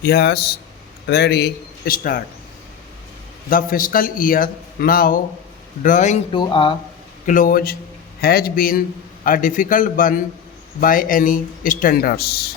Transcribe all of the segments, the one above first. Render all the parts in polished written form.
Yes, ready, start. The fiscal year now drawing to a close has been a difficult one by any standards.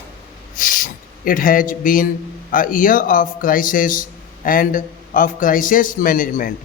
It has been a year of crisis and of crisis management.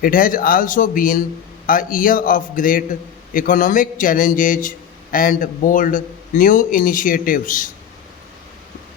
It has also been a year of great economic challenges and bold new initiatives.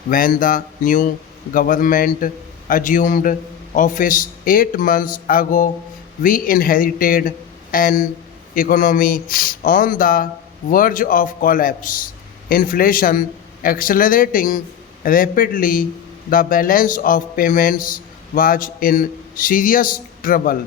When the new government assumed office 8 months ago, we inherited an economy on the verge of collapse. Inflation accelerating rapidly, the balance of payments was in serious trouble.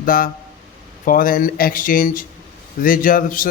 The foreign exchange reserves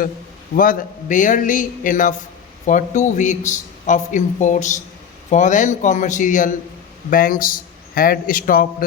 were barely enough for 2 weeks of imports. Foreign commercial banks had stopped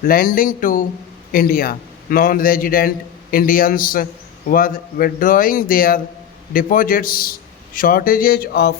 lending to India. Non resident Indians were withdrawing their deposits. Shortages of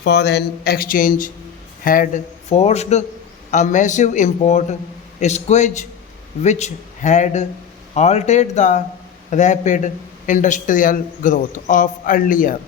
foreign exchange had forced a massive import squeeze which had halted the rapid industrial growth of earlier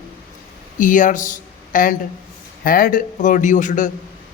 years and had produced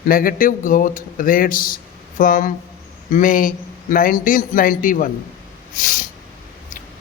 negative growth rates from May 1991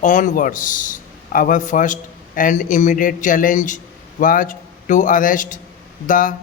onwards. Our first and immediate challenge was to arrest the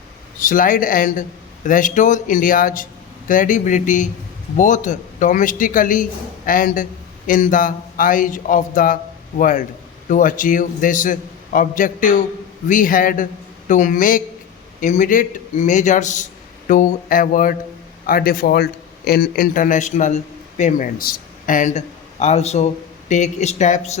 slide and restore India's credibility both domestically and in the eyes of the world. To achieve this objective, we had to make immediate measures to avert a default in international payments and also take steps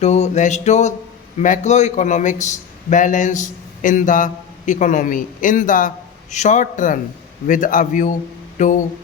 to restore macroeconomics balance in the economy in the short run with a view to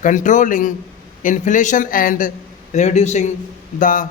controlling inflation and reducing the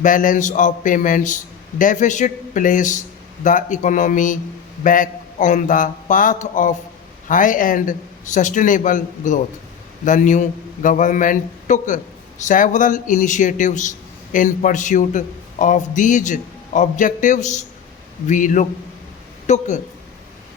balance of payments deficit place the economy back on the path of high and sustainable growth. The new government took several initiatives in pursuit of these objectives. We took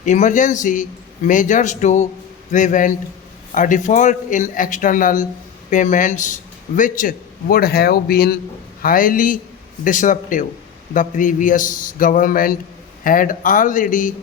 emergency measures to prevent a default in external payments which would have been highly disruptive. The previous government had already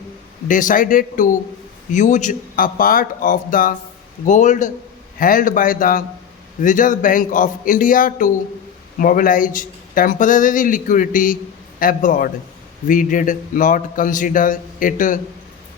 decided to use a part of the gold held by the Reserve Bank of India to mobilize temporary liquidity abroad. We did not consider it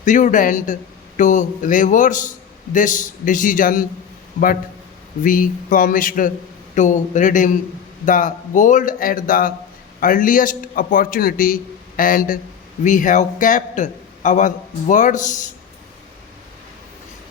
prudent to reverse this decision, but we promised to redeem the gold at the earliest opportunity, and we have kept our words.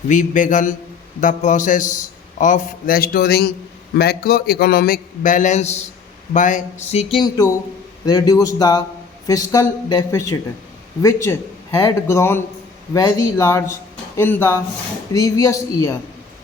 We began the process of restoring macroeconomic balance by seeking to reduce the fiscal deficit, which had grown very large in the previous year.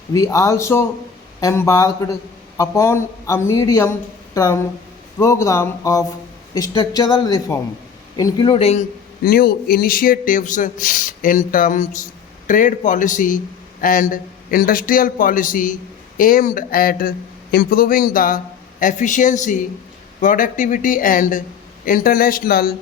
We also embarked upon a medium term program of structural reform, including new initiatives in terms trade policy and industrial policy aimed at improving the efficiency, productivity and international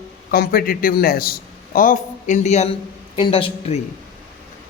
competitiveness of Indian industry.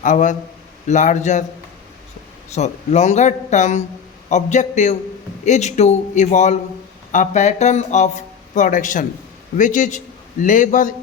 Our larger longer term objective is to evolve a pattern of production which is labor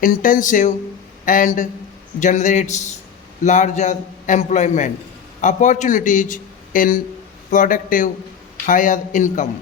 intensive and generates larger employment opportunities in productive higher income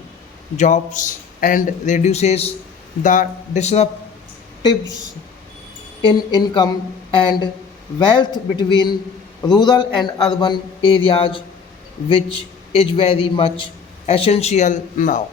jobs and reduces the disruptives in income and wealth between rural and urban areas, which is very much essential now.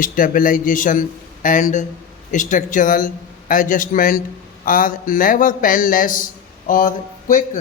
Stabilization and structural adjustment are never painless or quick,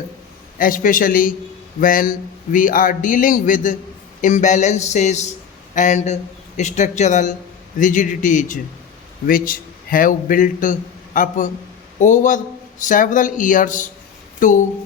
especially when we are dealing with imbalances and structural rigidities which have built up over several years to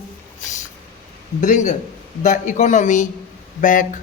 bring the economy back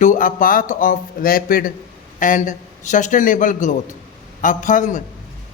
to a path of rapid and sustainable growth. A firm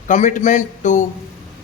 commitment to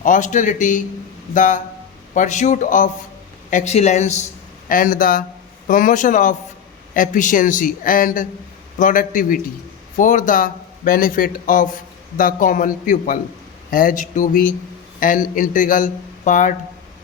austerity, the pursuit of excellence, and the promotion of efficiency and productivity for the benefit of the common people has to be an integral part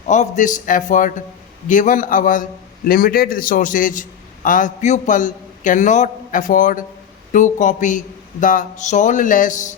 of this effort. Given our limited resources, our pupil cannot afford to copy the soulless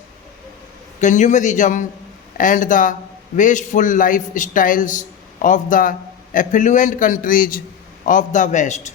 consumerism and the wasteful lifestyles of the affluent countries of the West.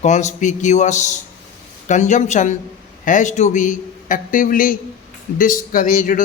Conspicuous consumption has to be actively discouraged.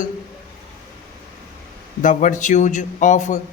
The virtues of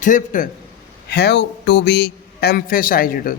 thrift have to be emphasized.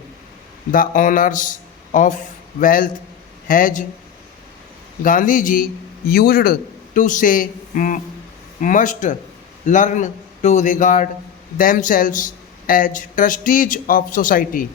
The honors of wealth has Gandhiji used to say must learn to regard themselves as trustees of society.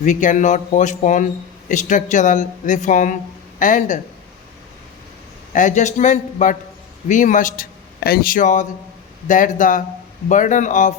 We cannot postpone structural reform and adjustment, but we must ensure that the burden of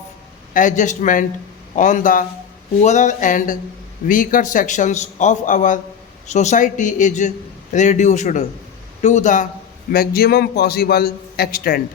adjustment on the poorer and weaker sections of our society is reduced to the maximum possible extent.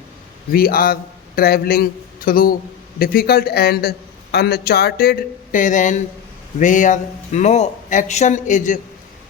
We are traveling through difficult and uncharted terrain where no action is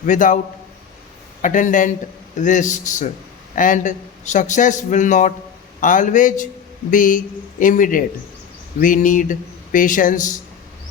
without attendant risks, and success will not always be immediate. We need patience,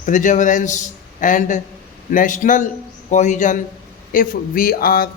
perseverance, and national cohesion if we are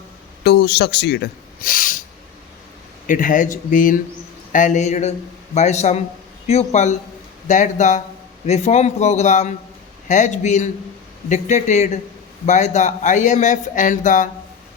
to succeed. It has been alleged by some people that the reform program has been dictated by the IMF and the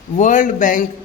World Bank.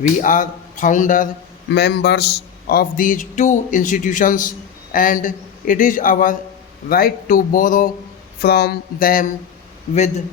We are founder members of these two institutions, and it is our right to borrow from them with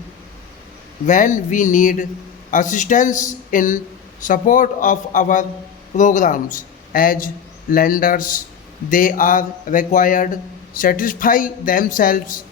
when we need assistance in support of our programs. As lenders, they are required satisfy themselves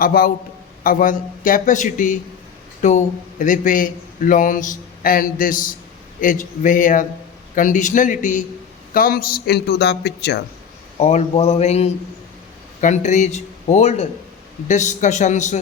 about our capacity to repay loans, and this is where conditionality comes into the picture. All borrowing countries hold discussions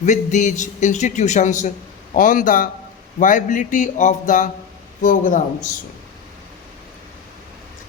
with these institutions on the viability of the programs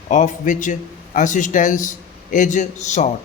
of which assistance is sought.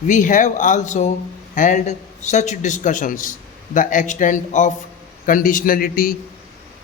We have also held such discussions. The extent of conditionality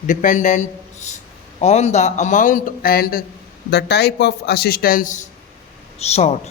depends on the amount and the type of assistance sought.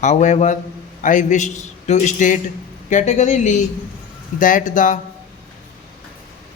However, I wish to state categorically that the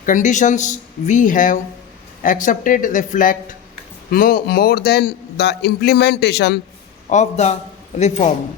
conditions we have accepted reflect no more than the implementation of the reform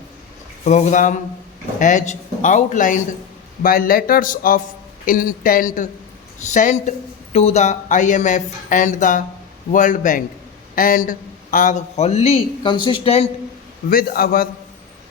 program as outlined by letters of intent sent to the IMF and the World Bank, and are wholly consistent with our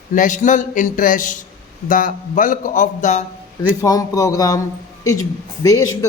national interests. The bulk of the reform program is based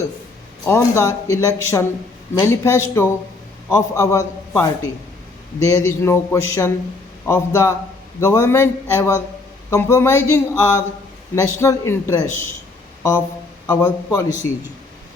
on the election manifesto of our party. There is no question of the government ever compromising our national interests of our policies.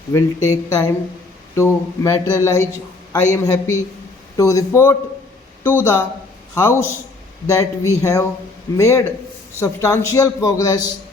Will take time to materialize. I am happy to report to the House that we have made substantial progress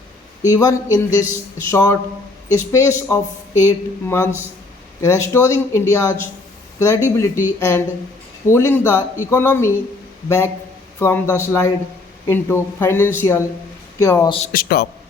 even in this short space of 8 months, restoring India's credibility and pulling the economy back from the slide into financial chaos. Stop.